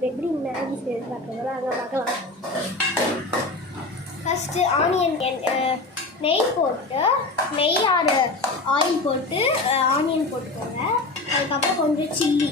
இப்போ எப்படி மேகி செய்து பார்க்குறதோ அங்கே பார்க்கலாம். ஃபஸ்ட்டு ஆனியன் நெய் போட்டு ஆயில் போட்டு ஆனியன் போட்டுக்கோங்க. அதுக்கப்புறம் கொஞ்சம் சில்லி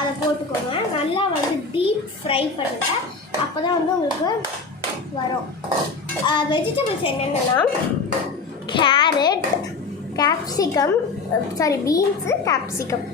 அதை போட்டுக்கோங்க. நல்லா வந்து டீப் ஃப்ரை பண்ணுங்கள். அப்போ தான் வந்து உங்களுக்கு வரும். வெஜிடபிள்ஸ் என்னென்னா கேரட், கேப்சிகம், பீன்ஸு, கேப்சிகம்,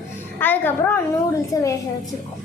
அதுக்கப்புறம் நூடுல்ஸை வேக வச்சுருக்கோம்.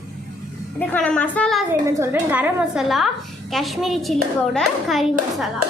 இதுக்கான மசாலாஸ் என்னன்னு சொல்கிறேன். கரம் மசாலா, காஷ்மீரி சில்லி பவுடர், கறி மசாலா.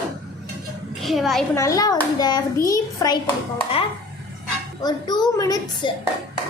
ஓகேவா? இப்போ நல்லா வந்து இதை டீப் ஃப்ரை பண்ணிக்கோங்க. ஒரு 2 minutes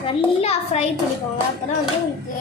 நல்லா ஃப்ரை பண்ணிக்கோங்க. அப்போ தான் வந்து உங்களுக்கு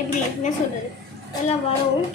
எப்படி என்ன சொல்கிறது நல்லா வரும்.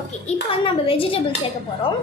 ஓகே, இப்போ வந்து நம்ம வெஜிடபிள்ஸ் சேர்க்க போகிறோம்.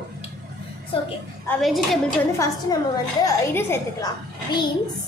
ஸோ ஓகே, வெஜிடபிள்ஸ் வந்து ஃபஸ்ட்டு நம்ம வந்து இது சேர்த்துக்கலாம், பீன்ஸ்.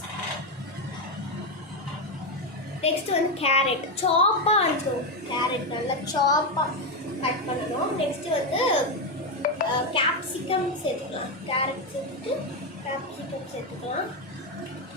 நெக்ஸ்ட்டு வந்து கேரட் சாப்பாக இருக்கும். கேரட் நல்லா சாப்பாக கட் பண்ணணும். நெக்ஸ்ட்டு வந்து கேப்சிகம் சேர்த்துக்கலாம். கேரட் சேர்த்துட்டு கேப்சிகம் சேர்த்துக்கலாம்.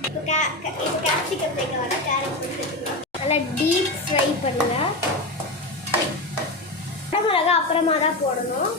இப்போ கேப்சிகம் சேர்க்க வர கேரட் சேர்த்துக்கலாம். நல்லா டீப் ஃப்ரை பண்ணுங்கள். மிளகா அப்புறமா தான் போடணும்.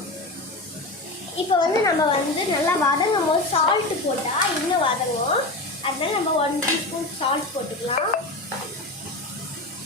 இப்போ வந்து நம்ம வந்து நல்லா வதங்கும் போது சால்ட்டு போட்டால் இன்னும் வதங்கும். அதனால நம்ம 1 teaspoon சால்ட் போட்டுக்கலாம்.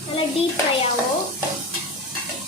நல்லா டீப் ஃப்ரை ஆகும்.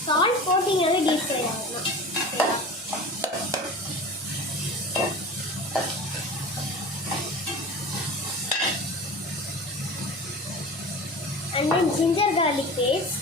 சால்ட் போட்டிங்கனாலே டீப் ஃப்ரை ஆகும். and then ginger garlic paste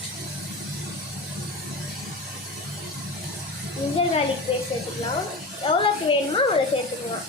சேர்த்துக்கலாம். எவ்வளோக்கு வேணுமோ அவ்வளோ சேர்த்துக்கலாம்.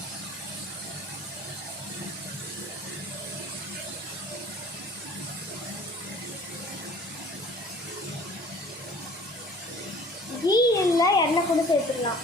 கீ இல்லை எண்ணெய் கூட சேர்த்துக்கலாம்,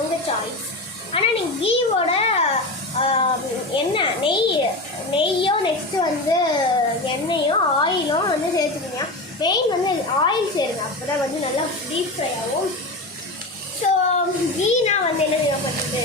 உங்கள் சாய்ஸ். ஆனால் நீங்கள் கீவோட நெய்யோ நெக்ஸ்ட்டு வந்து எண்ணெயோ ஆயிலும் வந்து சேர்த்துக்கீங்க. மெயின் வந்து ஆயில் சேருங்க, அப்போ தான் வந்து நல்லா டீப் ஃப்ரை ஆகும். ஸோ கீனா வந்து என்ன தேவைப்படுது,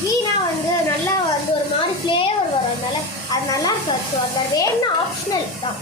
கீனா வந்து நல்லா வந்து ஒரு மாதிரி ஃப்ளேவர் வரும். அதனால அது நல்லா இருக்காது. ஸோ அது வேணும்னா ஆப்ஷனல் தான்.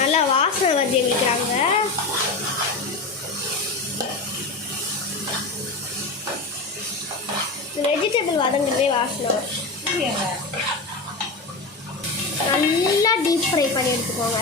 நல்லா வாசனை வந்து எங்களுக்குறாங்க. வெஜிடபிள் வதங்குறதே வாசனை. நல்லா டீப் ஃப்ரை பண்ணி எடுத்துக்கோங்க.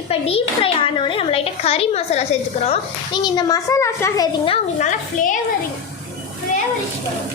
இப்போ டீப் ஃப்ரை ஆனோடனே நம்ம லைட்டாக கறி மசாலா சேர்த்துக்கிறோம். நீங்கள் இந்த மசாலாஸ்லாம் சேர்த்திங்கன்னா உங்களுக்கு நல்லா ஃப்ளேவரிஷ் வரும்.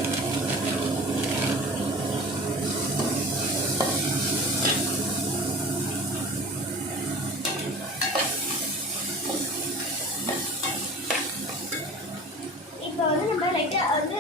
இப்போ வந்து நம்ம லைட்டாக வந்து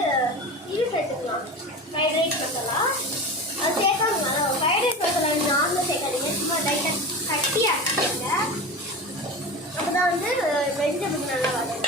இது சேர்த்துக்கலாம், ஃப்ரைட் ரைஸ் மசாலா. அது சேர்க்கணும். ஃப்ரைட் ரைஸ் மசாலா நார்மலாக சேர்க்காதீங்க, சும்மா லைட்டாக கட்டி ஆக்கிடுங்க. அப்போ தான் வந்து வெஜிடபிள் நல்லா வரும்.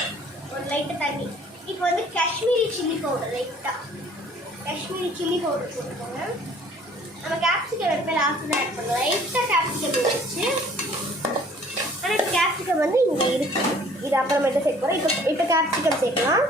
ஒரு லைட்டாக தண்ணி. இப்போ வந்து Kashmiri chilli powder, Kashmiri chilli powder போட்டுக்கோங்க. நம்ம கேப்சிகம் எப்போ லாஸ்ட்டு தான் ஆட் பண்ணுவோம். லைட்டாக கேப்சிகம் வச்சு, ஆனால் இப்போ கேப்சிகம் வந்து இங்கே இருக்குது. இது அப்புறமேட்டு சேர்க்க போகிறோம். இப்போ கேப்சிகம் சேர்க்கலாம்.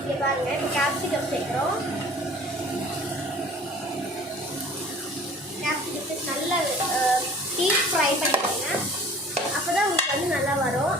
இங்கே பாருங்கள், இப்போ கேப்சிகம் சேர்க்குறோம். கேப்சிகத்தை நல்லா டீப் ஃப்ரை பண்ணிக்கோங்க. அப்போ தான் உங்களுக்கு வந்து நல்லா வரும்.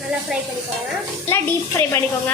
நல்லா ஃப்ரை பண்ணிக்கோங்க. நல்லா டீப் ஃப்ரை பண்ணிக்கோங்க.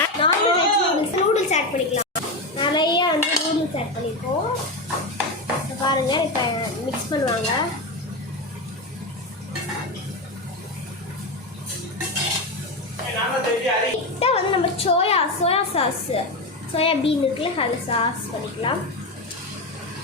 நூடுல்ஸ் ஆட் பண்ணிக்கலாம். நிறைய வந்து நூடுல்ஸ் ஆட் பண்ணியிருக்கோம். இப்போ பாருங்கள், இப்போ மிக்ஸ் பண்ணுவாங்க. வந்து நம்ம சோயா சாஸ், சோயாபீன் இருக்குல்ல, அதில் சாஸ் பண்ணிக்கலாம்.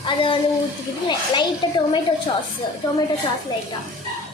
அதை வந்து ஊற்றிக்கிட்டு லைட்டாக டொமேட்டோ சாஸ் லைட்டாக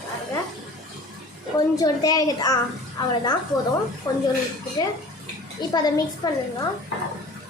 பாருங்க. கொஞ்சம் தேவைக்கு அவ்வளோதான், போதும். கொஞ்சம் ஊற்றிக்கிட்டு இப்போ அதை மிக்ஸ் பண்ணுங்க.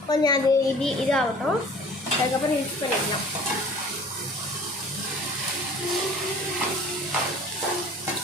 கொஞ்சம் அது இதாகட்டும். அதுக்கப்புறம் மிக்ஸ் பண்ணிக்கலாம்.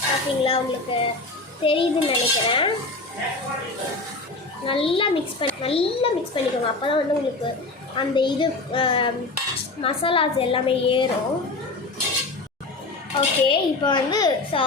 பார்த்தீங்களா, உங்களுக்கு தெரியுதுன்னு நினைக்கிறேன். நல்லா மிக்ஸ் பண்ணிக்கோங்க. அப்போ தான் வந்து உங்களுக்கு அந்த மசாலாஸ் எல்லாமே ஏறும். ஓகே, இப்போ வந்து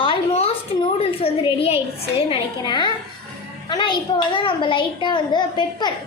ஆல்மோஸ்ட் வந்து ரெடி ஆயிடுச்சுன்னு நினைக்கிறேன். ஆனால் இப்போ வந்து நம்ம லைட்டாக வந்து பெப்பர்,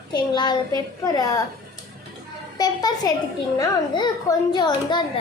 ஓகேங்களா, அது பெப்பர் சேர்த்துக்கிட்டிங்கன்னா வந்து கொஞ்சம் வந்து அந்த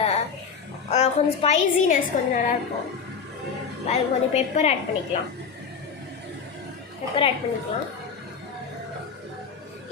கொஞ்சம் ஸ்பைசினஸ் கொஞ்சம் நல்லாயிருக்கும். அது கொஞ்சம் பெப்பர் ஆட் பண்ணிக்கலாம்.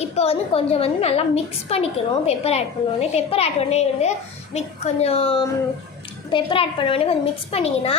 இப்போ வந்து கொஞ்சம் வந்து நல்லா மிக்ஸ் பண்ணிக்கணும். பெப்பர் ஆட் பண்ணோடனே வந்து கொஞ்சம் பெப்பர் ஆட் பண்ணோடனே கொஞ்சம் மிக்ஸ் பண்ணிங்கன்னா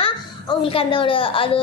அவங்களுக்கு அந்த அது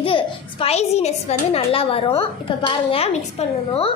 இது ஸ்பைசினஸ் வந்து நல்லா வரும். இப்போ பாருங்கள், மிக்ஸ் பண்ணணும்.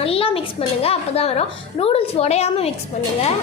நல்லா மிக்ஸ் பண்ணுங்கள், அப்போ தான் வரும். நூடுல்ஸ் உடையாமல் மிக்ஸ் பண்ணுங்கள்.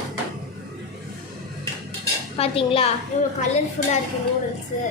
பார்த்தீங்களா இவ்வளோ கலர்ஃபுல்லாக இருக்குது நூடுல்ஸு.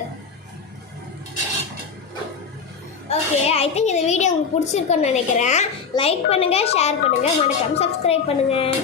ஓகே, ஐ திங்க் இந்த வீடியோ உங்களுக்கு பிடிச்சிருக்குன்னு நினைக்கிறேன். லைக் பண்ணுங்கள், ஷேர் பண்ணுங்கள், மறக்காம சப்ஸ்கிரைப் பண்ணுங்கள்.